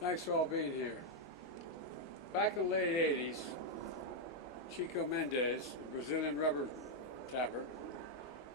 Thanks for all being here. Back in the late 80s, Chico Mendes, a Brazilian rubber tapper,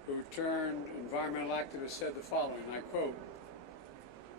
who turned environmental activist, said the following, and I quote,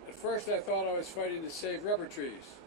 "At first I thought I was fighting to save rubber trees.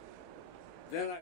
Then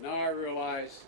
Now I realize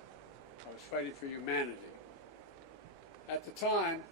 I was fighting for humanity." At the time,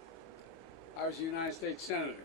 I was a United States Senator,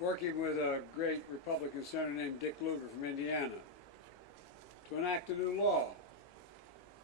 working with a great Republican senator named Dick Lugar from Indiana to enact a new law.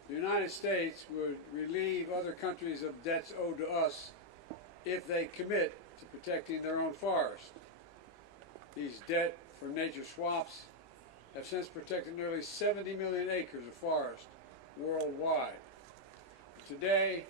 The United States would relieve other countries of debts owed to us if they commit to protecting their own forest. These debt from nature swaps have since protected nearly 70 million acres of forest worldwide. Today,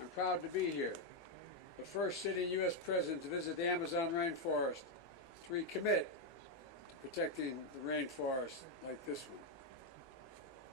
I'm proud to be here, the first sitting U.S. president to visit the Amazon rainforest to recommit to protecting the rainforest like this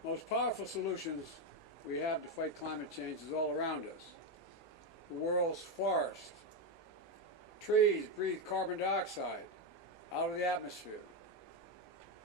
one. Most powerful solutions we have to fight climate change is all around us. The world's forests. Trees breathe carbon dioxide out of the atmosphere.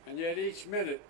And yet each minute,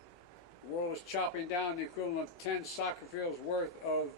the world is chopping down the equivalent of 10 soccer fields worth of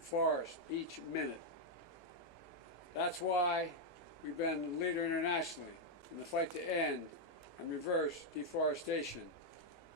forest each minute. That's why we've been the leader internationally in the fight to end and reverse deforestation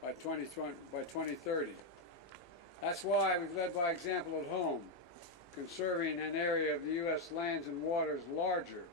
by 2030. That's why we've led by example at home, conserving an area of the U.S. lands and waters larger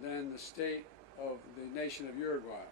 than the state of the nation of Uruguay.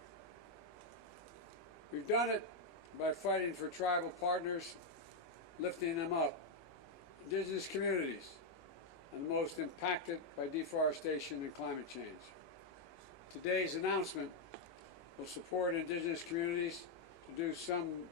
We've done it by fighting for tribal partners, lifting them up, indigenous communities, and the most impacted by deforestation and climate change. Today's announcement will support indigenous communities to do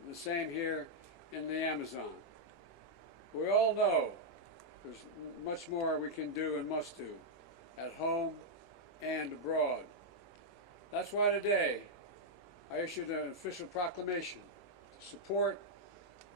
the same here in the Amazon. We all know there's much more we can do and must do at home and abroad. That's why today I issued an official proclamation to support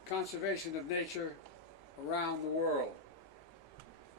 conservation of nature around the world.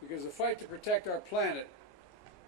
Because the fight to protect our planet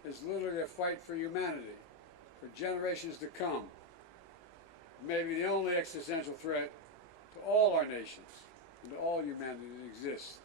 is literally a fight for humanity, for generations to come. It may be the only existential threat to all our nations and to all humanity that exists.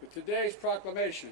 With today's proclamation,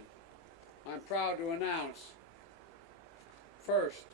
I'm proud to announce, first,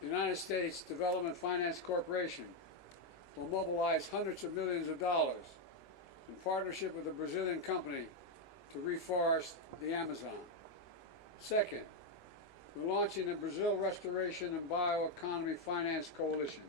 the United States Development Finance Corporation will mobilize hundreds of millions of dollars in partnership with a Brazilian company to reforest the Amazon. Second, we're launching the Brazil Restoration and Bioeconomy Finance Coalition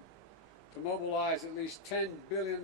to mobilize at least $10 billion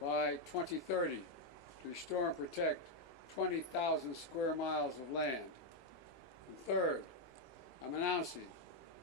by 2030 to restore and protect 20,000 square miles of land. And third, I'm announcing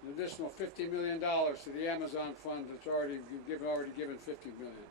an additional $50 million to the Amazon Fund that's already given $50 million.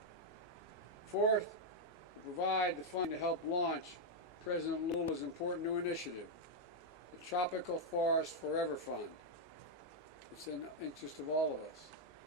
Fourth, we provide the fund to help launch President Lula's important new initiative, the Tropical Forest Forever Fund. It's in the interest of all of us.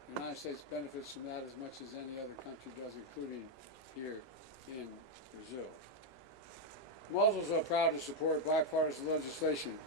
The United States benefits from that as much as any other country does, including here in Brazil. I'm also proud to support bipartisan legislation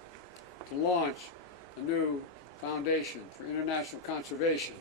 to launch a new foundation for international conservation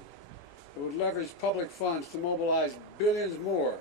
that would leverage public funds to mobilize billions more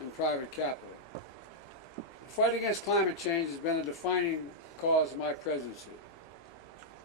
in private capital. The fight against climate change has been a defining cause of my presidency.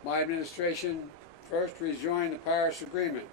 My administration first rejoined the Paris Agreement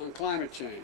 on climate change.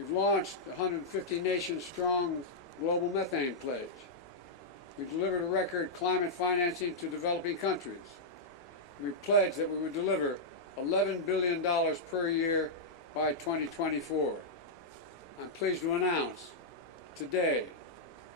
We've launched a 150 nation strong global methane pledge. We delivered a record climate financing to developing countries. We pledged that we would deliver $11 billion per year by 2024. I'm pleased to announce today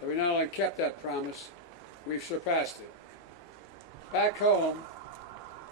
that we not only kept that promise, we've surpassed it. Back home,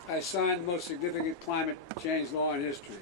I signed the most significant climate change law in history,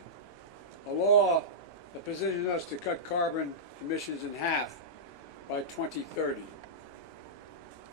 a law that positions us to cut carbon emissions in half by 2030.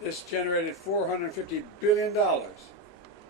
This generated $450 billion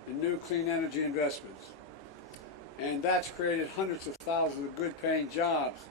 in new clean energy investments. And that's created hundreds of thousands of good-paying jobs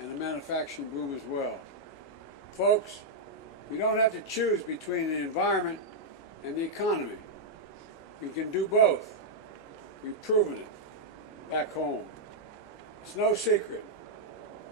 and a manufacturing boom as well. Folks, we don't have to choose between the environment and the economy. We can do both. We've proven it back home. It's no secret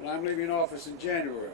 that I'm leaving office in January.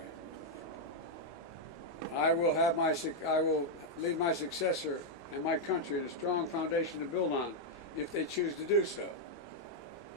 I will leave my successor and my country a strong foundation to build on if they choose to do so.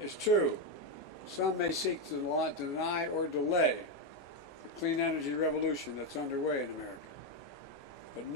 It's true, some may seek to deny or delay the clean energy revolution that's underway in America. But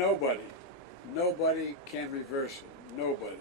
nobody can reverse it. Nobody.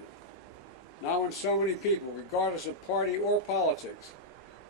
Not when so many people, regardless of party or politics,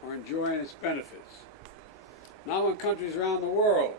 are enjoying its benefits. Not when countries around the world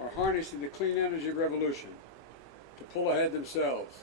are harnessing the clean energy revolution to pull ahead themselves.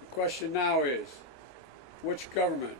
The question now is, which government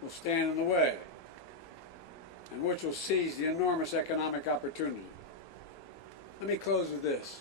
will stand in the way, and which will seize the enormous economic opportunity? Let me close with this.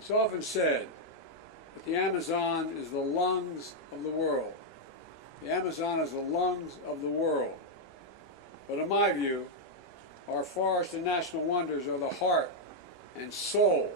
It's often said that the Amazon is the lungs of the world. The Amazon is the lungs of the world. But in my view, our forests and national wonders are the heart and soul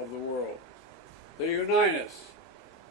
of the world. They unite us,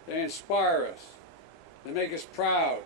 they inspire us, they make us proud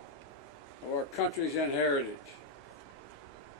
of our country's and heritage,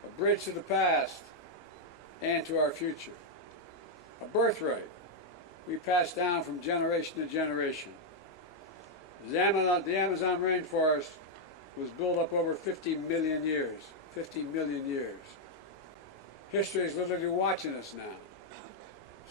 a bridge to the past and to our future, a birthright we pass down from generation to generation. The Amazon rainforest was built up over 50 million years. 50 million years. History is literally watching us now.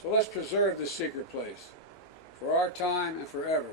So let's preserve this secret place for our time and forever,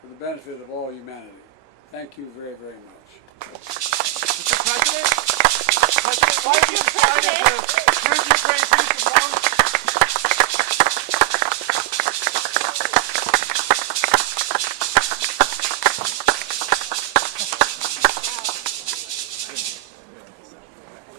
for the benefit of all humanity. Thank you very, very much. Mr. President, why are you decided to prove Ukraine peace as long?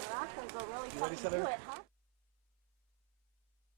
Moroccans will really fucking do it, huh?